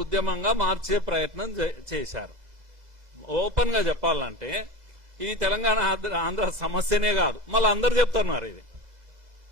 ఉద్యమంగా మార్చే ప్రయత్నం చేశారు. ఓపెన్ గా చెప్పాలంటే ఇది తెలంగాణ ఆంధ్ర సమస్యనే కాదు, మళ్ళీ అందరు చెప్తున్నారు ఇది.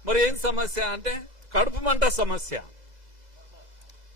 మరి ఏం సమస్య అంటే కడుపు మంట సమస్య,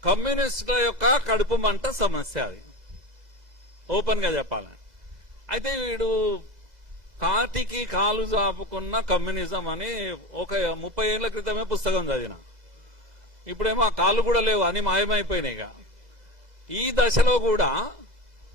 కమ్యూనిస్టుల యొక్క కడుపు మంట సమస్య అది ఓపెన్ గా చెప్పాలని. అయితే వీడు కాటికి కాలు చాపుకున్న కమ్యూనిజం అని ఒక 30 ఏళ్ల క్రితమే పుస్తకం చదివిన. ఇప్పుడేమో ఆ కాళ్ళు కూడా లేవు, అని మాయమైపోయినాయిగా. ఈ దశలో కూడా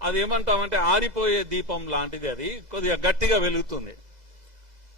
అది ఏమంటామంటే ఆరిపోయే దీపం లాంటిది, అది కొద్దిగా గట్టిగా వెలుగుతుంది,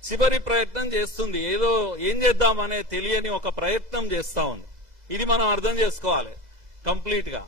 చివరి ప్రయత్నం చేస్తుంది, ఏదో ఏం చేద్దామనే తెలియని ఒక ప్రయత్నం చేస్తా ఉంది. ఇది మనం అర్థం చేసుకోవాలి కంప్లీట్ గా.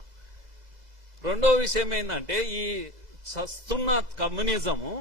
రెండో విషయం ఏంటంటే ఈ చస్తున్న కమ్యూనిజము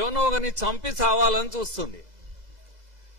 ఎవనో ఒకరిని చంపి చావాలని చూస్తుంది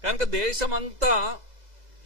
కనుక దేశమంతా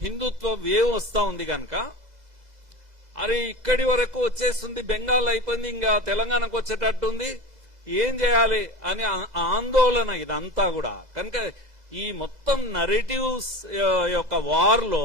హిందుత్వ వేవ్ వస్తా ఉంది కనుక అరే ఇక్కడి వరకు వచ్చేస్తుంది, బెంగాల్ అయిపోయింది, ఇంకా తెలంగాణకు వచ్చేటట్టుంది, ఏం చేయాలి అని ఆందోళన ఇదంతా కూడా. కనుక ఈ మొత్తం నరేటివ్స్ యొక్క వార్ లో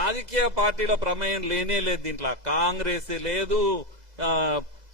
రాజకీయ పార్టీల ప్రమేయం లేనే లేదు. దీంట్లో కాంగ్రెస్ లేదు,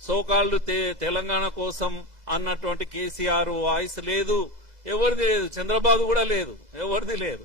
సోకాళ్ళు తెలంగాణ కోసం అన్నటువంటి కేసీఆర్ వాయిస్ లేదు, ఎవరిది లేదు, చంద్రబాబు కూడా లేదు, ఎవరిది లేదు.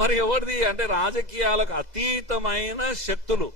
మరి ఎవరిది అంటే రాజకీయాలకు అతీతమైన శక్తులు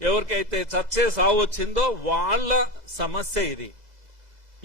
ఎవరికైతే చచ్చే సావు వచ్చిందో వాళ్ళ సమస్య ఇది.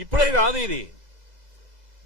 ఇప్పుడే కాదు ఇది,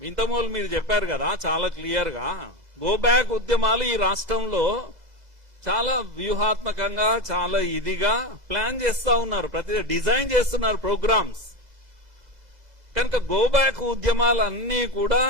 ఇంతమూలు మీరు చెప్పారు కదా చాలా క్లియర్ గా. గో బ్యాక్ ఉద్యమాలు ఈ రాష్ట్రంలో చాలా వ్యూహాత్మకంగా చాలా ఇదిగా ప్లాన్ చేస్తా ఉన్నారు, ప్రతి డిజైన్ చేస్తున్నారు ప్రోగ్రామ్స్. కనుక గో బ్యాక్ ఉద్యమాలన్నీ కూడా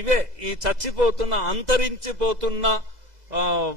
ఇవే, ఈ చచ్చిపోతున్న అంతరించిపోతున్న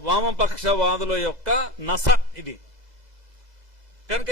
వామపక్షవాదుల యొక్క నస ఇది. కనుక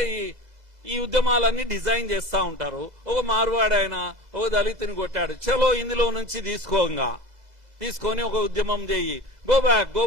ఈ ఉద్యమాలన్నీ డిజైన్ చేస్తా ఉంటారు. ఒక మార్వాడి ఆయన ఒక దళితుని కొట్టాడు, చలో ఇందులో నుంచి తీసుకొని ఒక ఉద్యమం చెయ్యి, go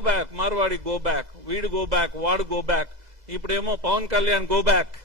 back Marwadi go back, వీడు గో బ్యాక్, వాడు గో బ్యాక్, ఇప్పుడేమో పవన్ కళ్యాణ్ గో బ్యాక్.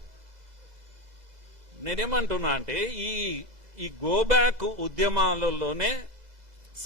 నేనేమంటున్నా అంటే ఈ గో బ్యాక్ ఉద్యమాలలోనే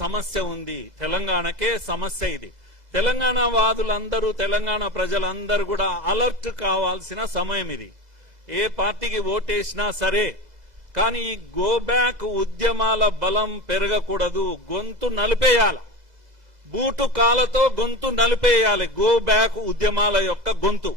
సమస్య ఉంది, తెలంగాణకే సమస్య ఇది. తెలంగాణ వాదులందరూ, తెలంగాణ ప్రజలందరూ కూడా అలర్ట్ కావాల్సిన సమయం ఇది. ఏ పార్టీకి ఓటేసినా సరే, కానీ ఈ గో బ్యాక్ ఉద్యమాల బలం పెరగకూడదు, గొంతు నలిపేయాలి, బూటు కాలతో గొంతు నలిపేయాలి గో బ్యాక్ ఉద్యమాల యొక్క గొంతు.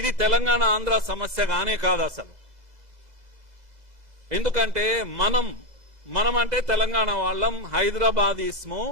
ఇది తెలంగాణ ఆంధ్ర సమస్య గానే కాదు అసలు. ఎందుకంటే మనం అంటే తెలంగాణ వాళ్ళం, హైదరాబాద్ ఇస్ము,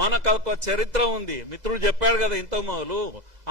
మనకు ఒక చరిత్ర ఉంది. మిత్రుడు చెప్పాడు కదా ఇంత మొదలు,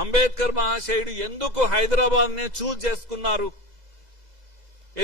అంబేద్కర్ మహాశయుడు ఎందుకు హైదరాబాద్ నే చూజ్ చేసుకున్నారు,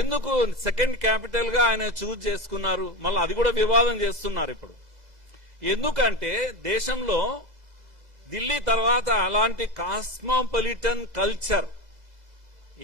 ఎందుకు సెకండ్ క్యాపిటల్ గా ఆయన చూజ్ చేసుకున్నారు, మళ్ళీ అది కూడా వివాదం చేస్తున్నారు ఇప్పుడు. ఎందుకంటే దేశంలో ఢిల్లీ తర్వాత అలాంటి కాస్మోపాలిటన్ కల్చర్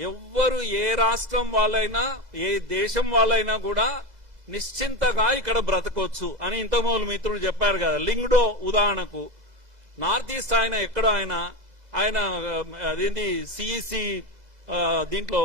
ఎవ్వరు, ఏ రాష్ట్రం వాళ్ళైనా ఏ దేశం వాళ్ళైనా కూడా నిశ్చింతగా ఇక్కడ బ్రతకొచ్చు అని ఇంతకుముందు మిత్రుడు చెప్పారు కదా. లింగ్డో ఉదాహరణకు నార్త్ ఈస్ట్ ఆయన ఎక్కడో ఆయన అదేంటి సిఈసి దీంట్లో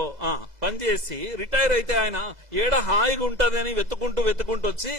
పనిచేసి రిటైర్ అయితే ఆయన ఏడ హాయిగా ఉంటదని వెతుకుంటూ వచ్చి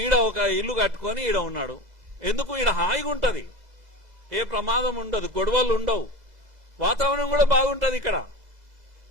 ఈడ ఒక ఇల్లు కట్టుకొని ఈడ ఉన్నాడు. ఎందుకు? ఈడ హాయిగా ఉంటది, ఏ ప్రమాదం ఉండదు, గొడవలు ఉండవు, వాతావరణం కూడా బాగుంటది. ఇక్కడ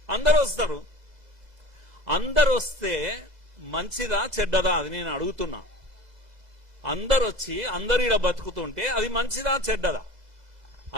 అందరూ వస్తారు. అందరు వస్తే మంచిదా చెడ్డదా అది నేను అడుగుతున్నా. అందరు వచ్చి అందరు ఈడ బతుకుతుంటే అది మంచిదా చెడ్డదా?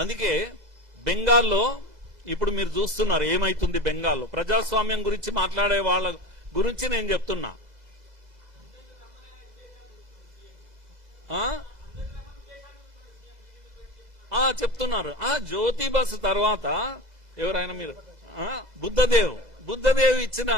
అందుకే బెంగాల్లో ఇప్పుడు మీరు చూస్తున్నారు ఏమైతుంది బెంగాల్లో. ప్రజాస్వామ్యం గురించి మాట్లాడే వాళ్ళ గురించి నేను చెప్తున్నా. చెప్తున్నారు. జ్యోతి బస్ తర్వాత ఎవరైనా మీరు బుద్ధదేవ్ ఇచ్చిన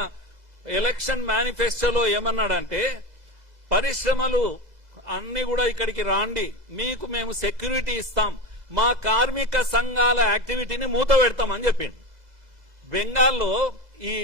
ఎలక్షన్ మేనిఫెస్టోలో ఏమన్నాడంటే, పరిశ్రమలు అన్ని కూడా ఇక్కడికి రాండి, మీకు మేము సెక్యూరిటీ ఇస్తాం, మా కార్మిక సంఘాల యాక్టివిటీని మూత పెడతామని చెప్పింది. బెంగాల్లో ఈ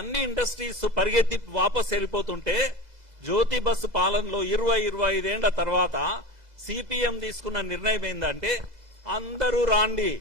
అన్ని ఇండస్ట్రీస్ పరిగెత్తి వాపస్ వెళ్ళిపోతుంటే జ్యోతి బస్సు పాలనలో 20-25 ఏళ్ల తర్వాత సిపిఎం తీసుకున్న నిర్ణయం ఏంటంటే, అందరూ రాండి,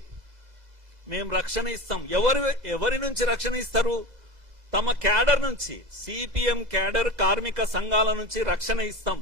మేము రక్షణ ఇస్తాం. ఎవరి నుంచి రక్షణ ఇస్తారు? తమ క్యాడర్ నుంచి, సిపిఎం క్యాడర్ కార్మిక సంఘాల నుంచి రక్షణ ఇస్తాం,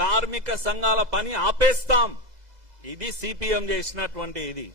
కార్మిక సంఘాల పని ఆపేస్తాం. ఇది సిపిఎం చేసినటువంటి ఇది.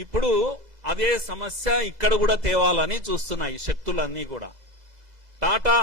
ఇప్పుడు అదే సమస్య ఇక్కడ కూడా తేవాలని చూస్తున్నాయి శక్తులన్నీ కూడా. టాటా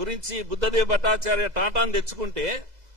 గురించి బుద్ధదేవ్ భట్టాచార్య టాటాను తెచ్చుకుంటే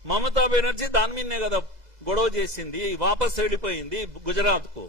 మమతా బెనర్జీ దాని మీదనే కదా గొడవ చేసింది, వాపస్ వెళ్ళిపోయింది గుజరాత్ కు.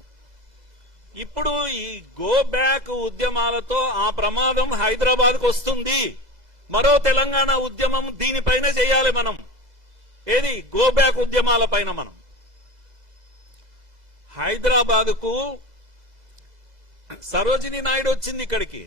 ఇప్పుడు ఈ గో బ్యాక్ ఉద్యమాలతో ఆ ప్రమాదం హైదరాబాద్ కు వస్తుంది. మరో తెలంగాణ ఉద్యమం దీనిపైన చేయాలి మనం. ఏది గో బ్యాక్ ఉద్యమాల పైన మనం. హైదరాబాద్ కు సరోజిని నాయుడు వచ్చింది ఇక్కడికి,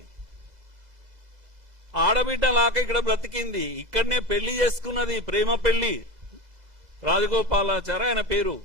ఆడబిడ్డ లాక ఇక్కడ బ్రతికింది, ఇక్కడనే పెళ్లి చేసుకున్నది, ప్రేమ పెళ్లి. రాజగోపాలాచారి ఆయన పేరు,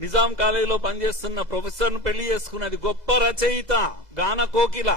నిజాం కాలేజీలో పనిచేస్తున్న ప్రొఫెసర్ ను పెళ్లి చేసుకున్నది. గొప్ప రచయిత, గాన కోకిల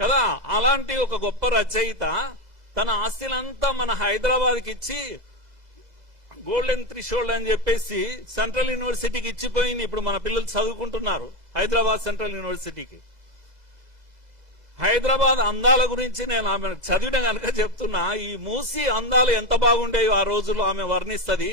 కదా. అలాంటి ఒక గొప్ప రచయిత తన ఆస్తిలంతా మన హైదరాబాద్ కి ఇచ్చి గోల్డెన్ థ్రెషోల్డ్ అని చెప్పేసి సెంట్రల్ యూనివర్సిటీకి ఇచ్చిపోయింది. ఇప్పుడు మన పిల్లలు చదువుకుంటున్నారు హైదరాబాద్ సెంట్రల్ యూనివర్సిటీకి. హైదరాబాద్ అందాల గురించి నేను ఆమె చదివిన కనుక చెప్తున్నా. ఈ మూసి అందాలు ఎంత బాగుండేవి ఆ రోజుల్లో ఆమె వర్ణిస్తుంది.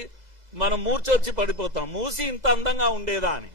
మనం మూర్చొచ్చి పడిపోతాం, మూసి ఇంత అందంగా ఉండేదా అని.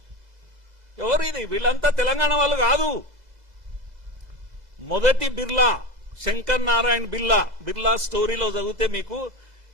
ఎవరు ఇది? వీళ్ళంతా తెలంగాణ వాళ్ళు కాదు. మొదటి బిర్లా శంకర్ నారాయణ బిర్లా స్టోరీలో చదివితే మీకు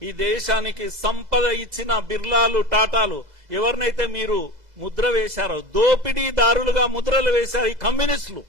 ఈ దేశానికి సంపద ఇచ్చిన బిర్లాలు, టాటాలు ఎవరినైతే మీరు ముద్ర వేశారో, దోపిడీదారులుగా ముద్రలు వేశారు ఈ కమ్యూనిస్టులు.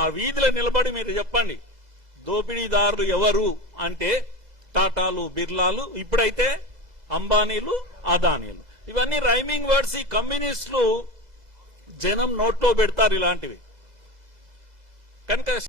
ఆ వీధిలో నిలబడి మీరు చెప్పండి దోపిడీదారులు ఎవరు అంటే టాటాలు, బిర్లాలు, ఇప్పుడైతే అంబానీలు, అదానీలు. ఇవన్నీ రైమింగ్ వర్డ్స్. ఈ కమ్యూనిస్టులు జనం నోట్లో పెడతారు ఇలాంటివి కనుక